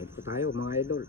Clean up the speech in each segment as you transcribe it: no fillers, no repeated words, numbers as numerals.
Kain po tayo mga idol.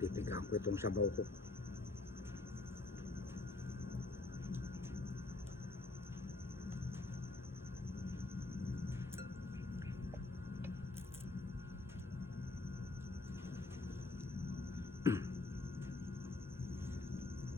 Pipigaan ko itong sabaw ko.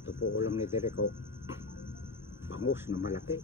Ito po ulam ni Dereko. Bangus na malaki.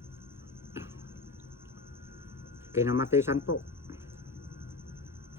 Kinamatisan po.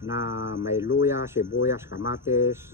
Na may luya, sibuyas, kamatis,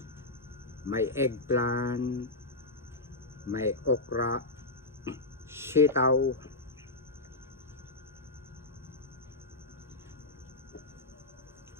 may eggplant, may okra, sitaw,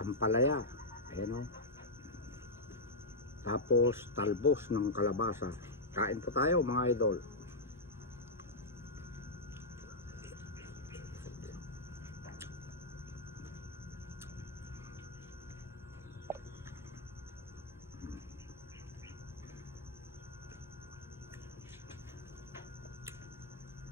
ampalaya, ayan o. Tapos talbos ng kalabasa. Kain po tayo mga idol.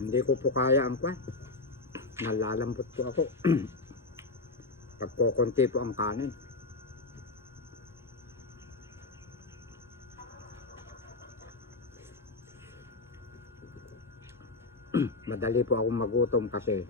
Hindi ko po kaya ang kwan. Nalalambot po ako. Pagkukunti po ang kanin. Madali po akong magutom kasi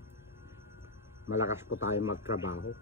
malakas po tayo magtrabaho.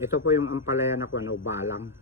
Ito po yung ampalaya na ko, balang.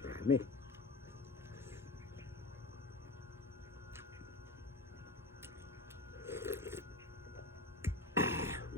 Marami.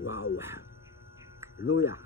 Wow. Luya.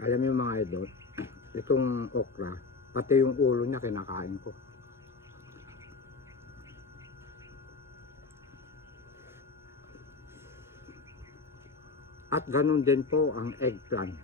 Alam niyo mga idol, itong okra, pati yung ulo niya kinakain ko. At ganun din po ang eggplant.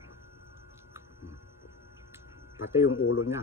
Pati yung ulo niya.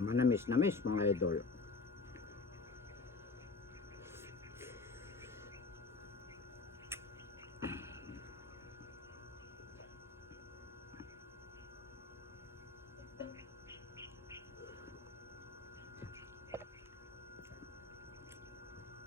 Manamis na miss mga idol.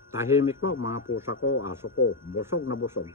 Tahimik po mga pusa ko, aso ko, busog na busog.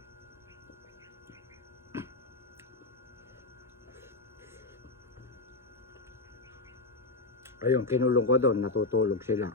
Ayun, kinulong ko doon, natutulog sila.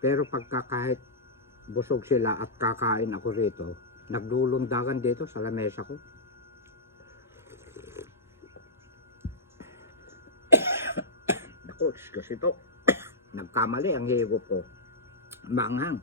Pero pagka kahit busog sila at kakain ako rito, nagdulundagan dito sa lamesa ko. Naku, kasi ito, nagkamali ang higop ko. Manghang.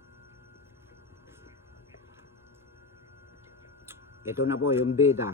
Ito na po yung bida.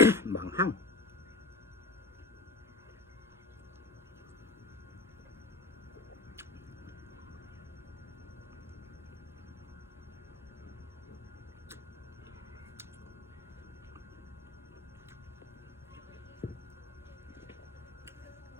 Manghang.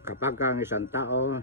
Kapag ang isang tao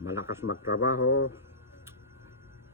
malakas magtrabaho,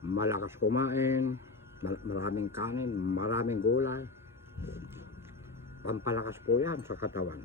malakas kumain, maraming kanin, maraming gulay, pampalakas po yan sa katawan.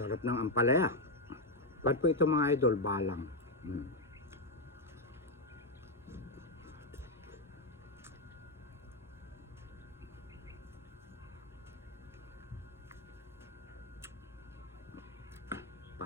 Sarap ng ampalaya. Ba't po ito mga idol? Balang.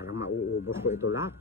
Parang mauubos ko ito lahat.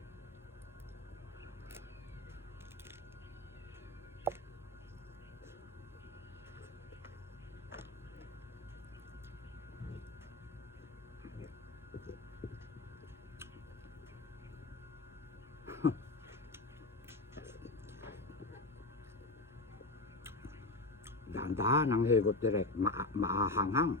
Dahan-dahan ang higot direct, maahanghang.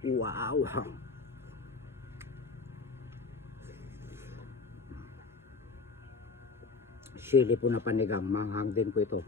Wow! Sili po na panigang, manghang din po ito.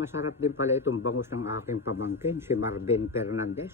Masarap din pala itong bangus ng aking pamangkin, si Marvin Fernandez.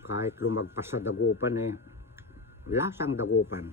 Kahit lumagpas sa dagupan lasang dagupan.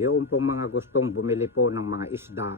Yung pong mga gustong bumili po ng mga isda,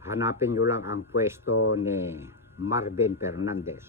hanapin nyo lang ang pwesto ni Marvin Fernandez.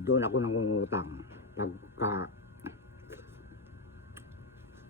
Doon ako nangungutang pagka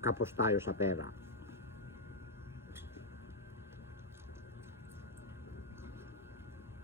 kapos tayo sa pera.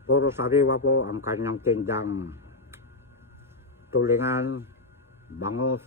Puro sariwa po ang kanyang tindang tulingan, bangus,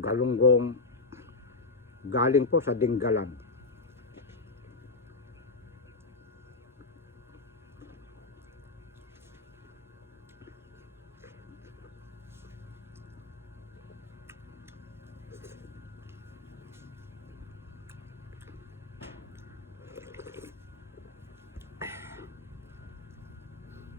galunggong, galing po sa Dinggalan.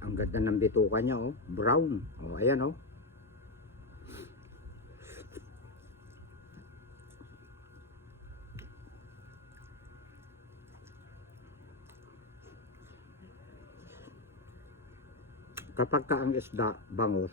Ang ganda ng bituka niya, oh, brown. Oh, ayan, oh. Kapag ka ang isda, bangus,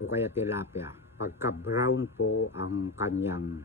o kaya tilapia, pagka brown po ang kanyang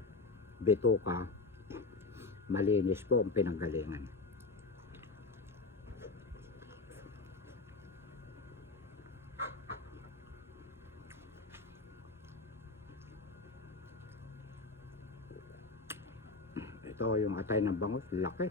bituka, malinis po ang pinanggalingan. Ito yung atay ng bangus, laki.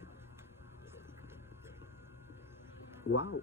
Wow!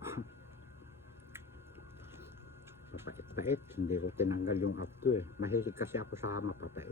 Mapait-pait, hindi ko tinanggal yung apto eh. Mahilig kasi ako sa mapapait.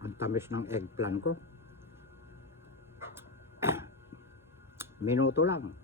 Ang tamis ng eggplant ko. Minuto lang.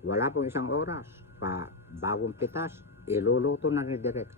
Wala pong isang oras. Pa bagong pitas, iluluto na ni direct.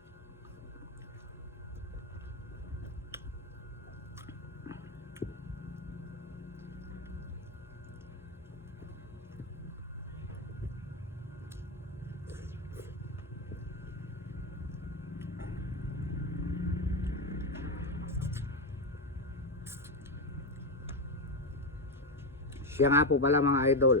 Siya nga po pala mga idol,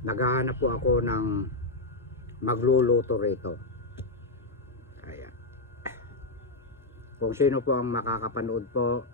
naghahanap po ako ng magluluto rito. Ayan. Kung sino po ang makakapanood po,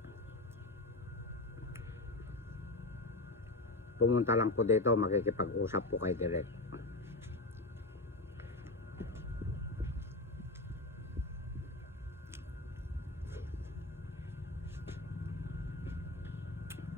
pumunta lang po dito, makikipag-usap po kay direct.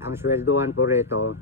Ang swelduhan po rito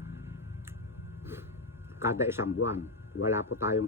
kada isang buwan. Wala po tayong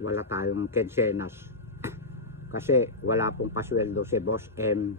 wala tayong kensenas. Kasi wala pong pasweldo si Boss M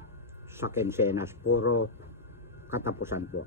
sa kensenas, puro katapusan po.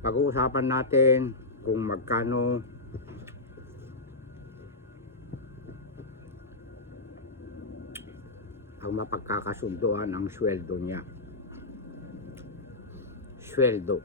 Pag-uusapan natin kung magkano ang mapagkakasunduan ang sweldo niya. Sweldo.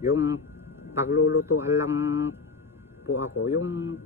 Yung paglulutuan lang po ako, yung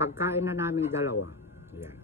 pagkain na naming dalawa. Yan.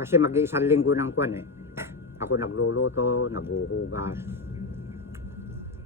Kasi mag-iisang linggo ng kwan eh. Ako nagluluto, naghuhugas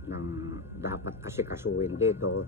ng dapat kasi kasuhin dito.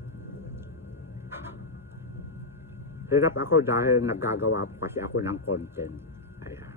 Hirap ako dahil naggagawa po kasi ako ng content. Ayan.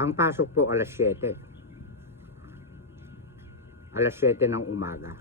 Ang pasok po alas 7. Alas 7 ng umaga.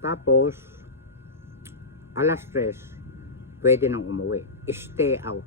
Tapos, alas 3, pwede nang umuwi. Stay out.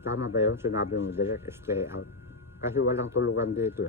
Tama ba yun? Sinabi mo direct, stay out. Kasi walang tulugan dito.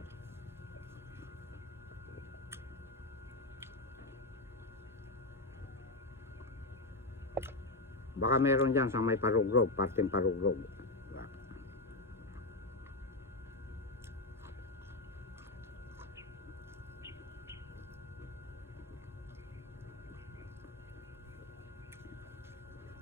Baka meron dyan sa may Parugrog, parting Parugrog.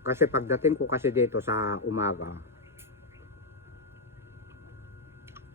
Kasi pagdating ko kasi dito sa umaga,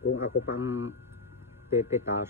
kung ako pang pipitas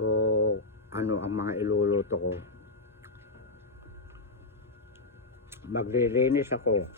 o ano ang mga iluluto ko, maglilinis ako,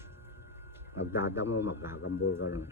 magdadamo, magagambol ganun.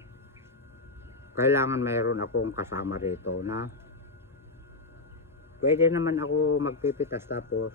Kailangan mayroon akong kasama rito na pwede naman ako magpipitas tapos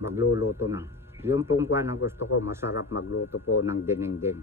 magluluto na. Yung pong kwan ang gusto ko, masarap magluto po ng dinengdeng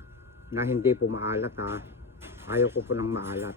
na hindi po maalat ha. Ayaw ko po ng maalat.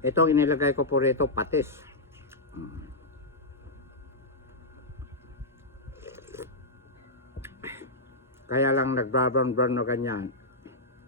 Ito inilagay ko po rito, patis. Kaya lang nagbrown-brown na ganyan,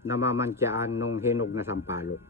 namamantyaan nung hinog na sampalok.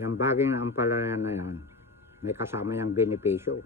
Yung baging na ampalaya na yan, may kasama yung benepisyo.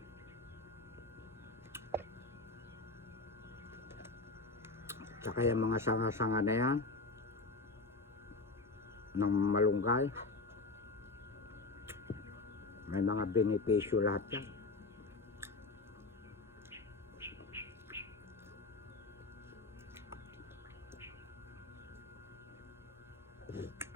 Saka yung mga sanga-sanga na yan, ng malunggay, may mga benepisyo lahat yan.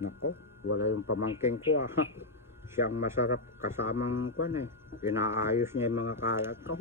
Nako, wala yung pamangking ko ah. Siyang masarap kasamang kwan eh. Inaayos niya yung mga kalat ko.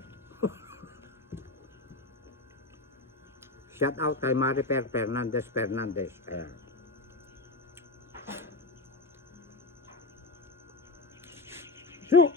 Shout out kay Marifer Fernandez. Ayan. So,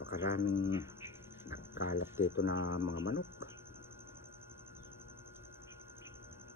pakaraming nagkalat dito na mga manok.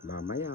Mamaya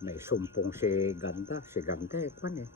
may sumpong si Ganda eh, kwan eh.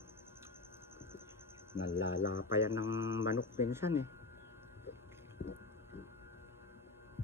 Nalalapayan ng manok minsan eh.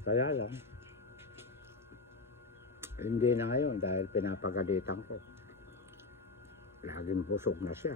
Kaya lang, hindi na ngayon dahil pinapagalitan ko. Laging busog na siya.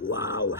Wow!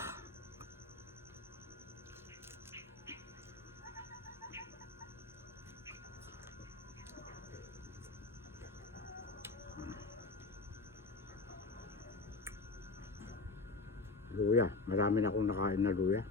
Luya. Marami na akong nakain na luya.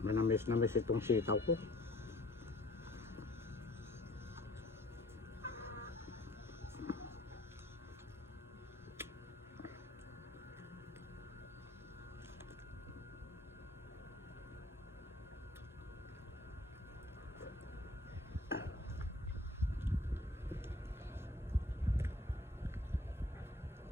Manamis itong sitaw ko.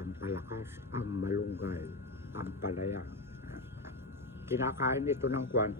Pampalakas ang malunggay, ampalaya. Kinakain ito ng kwan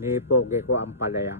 ni Pogi ko, ampalaya.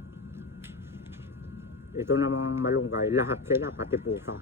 Ito namang malunggay, lahat sila pati pusa.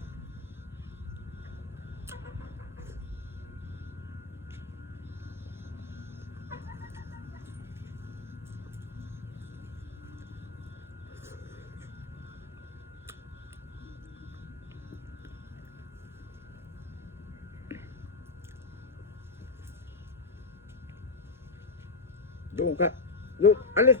Doon ka. Doon, alis.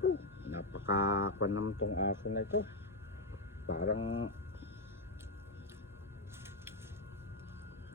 Oh, napaka-kwan naman tong aso na ito. Parang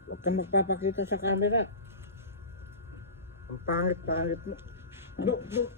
Huwag kang magpapakita sa camera. Ang pangit-pangit mo. Look, look.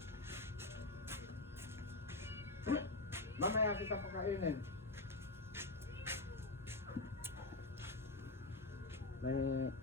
Mamaya kita pakainin.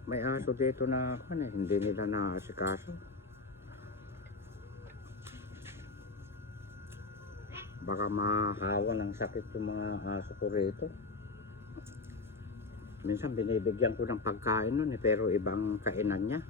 May aso dito na hindi nila naasikaso. Baka mahawa ng sakit yung mga aso ko rito. Minsan binibigyan ko ng pagkain nun pero ibang kainan niya.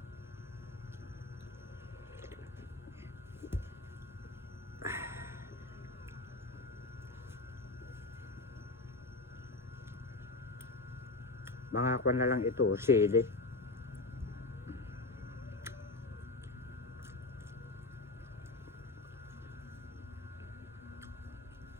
Mga kwan na lang ito, sili.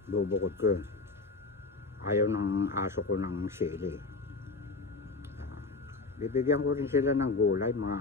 Bubukod ko yun. Ayaw ng aso ko ng sili. Bibigyan ko rin sila ng gulay, mga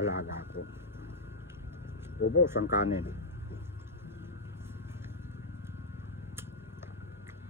alaga ko. Ubos ang kanin.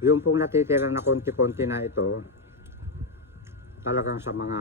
Yung pong natitira na konti-konti na ito, talagang sa mga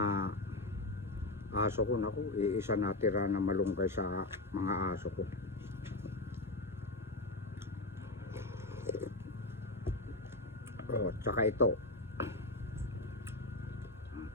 aso ko, naku, iisa natira na malunggay sa mga aso ko. Oh, tsaka ito.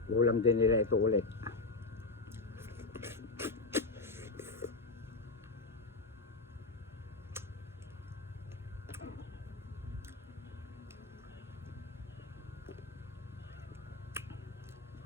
Ulam din nila ito ulit.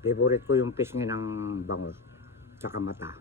Favorite ko yung pisngi ng bangus tsaka mata.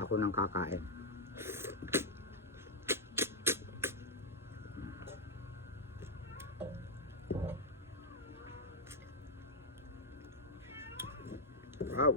Ako nang kakain. Wow.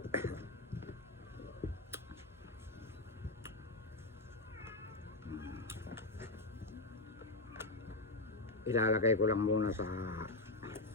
Ilalagay ko lang muna sa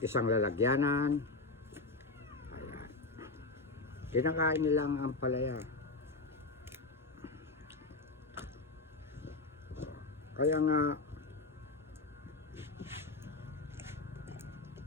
isang lalagyanan. Ayan. Kinakain nilang ang palaya. Kaya nga,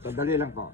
sandali lang po.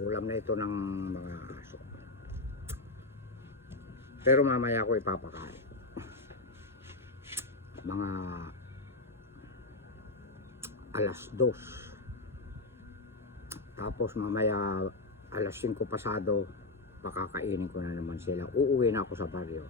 Ulam na ito ng mga aso. Pero mamaya ko ipapakain. Mga alas 2. Tapos mamaya alas 5 pasado, pakakainin ko na naman sila. Uuwi na ako sa baryo.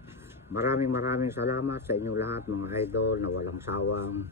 Maraming salamat sa inyong lahat mga idol na walang sawang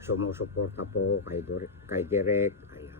sumusuporta po kay Direk. Ayan.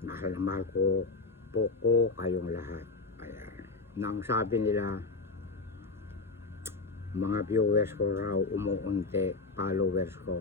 Mahal na mahal ko po kayong lahat. Ayan. Nang sabi nila, mga viewers ko raw umuunti, followers ko.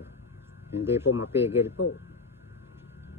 Hindi po mapigil po.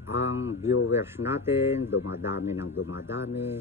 Ang viewers natin, dumadami ng dumadami.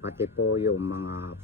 Pati po yung mga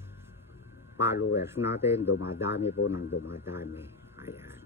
followers natin, dumadami po ng dumadami. Ayan.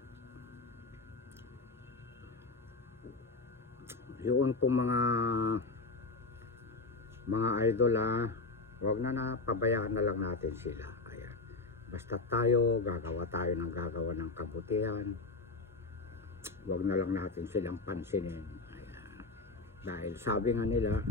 Yun po mga idol huwag na pabayaan na lang natin sila. Ayan. Basta tayo, gagawa tayo ng kabutihan. Huwag na lang natin silang pansinin. Ayan. Dahil sabi nga nila,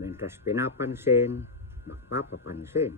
mientras pinapansin, magpapapansin.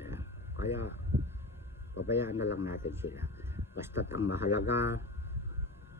Ayan. Kaya, pabayaan na lang natin sila. Basta't ang mahalaga,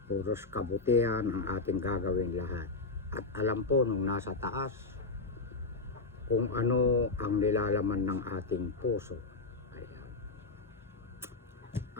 puros kabutihan ang ating gagawin lahat. At alam po nung nasa taas, kung ano ang nilalaman ng ating puso. Ayan.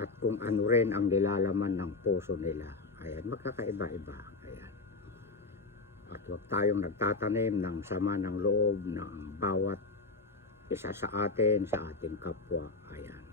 At kung ano rin ang nilalaman ng puso nila. Ayan, magkakaiba-iba. Ayan. At huwag tayong nagtatanim ng sama ng loob ng bawat isa sa atin, sa ating kapwa. Ayan.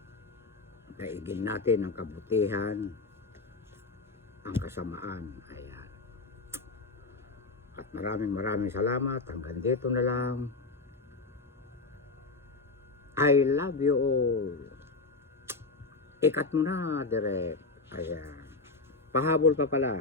Daigin natin ang kabutihan, ang kasamaan. Ayan. At maraming salamat. Hanggang dito na lang. I love you all. Ikat mo na, Direk. Ayan. Pahabol pa pala.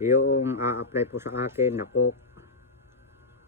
Yung a-apply po sa akin na cook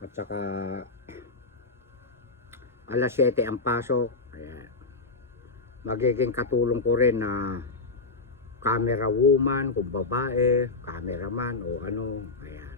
at saka alas 7 ang pasok. Ayan. Magiging katulong ko rin na camera woman, kung babae, cameraman o ano. Ayan.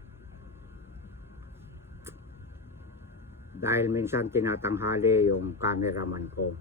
Dahil minsan tinatanghali yung cameraman ko.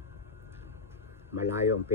Malayo ang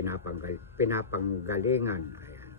pinapanggalingan. Ayan.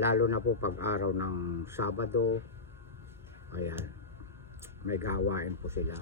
Lalo na po pag araw ng Sabado. Ayan. May gawain po sila.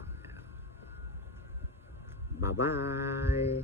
Bye-bye.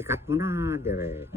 Ikat mo na, dire.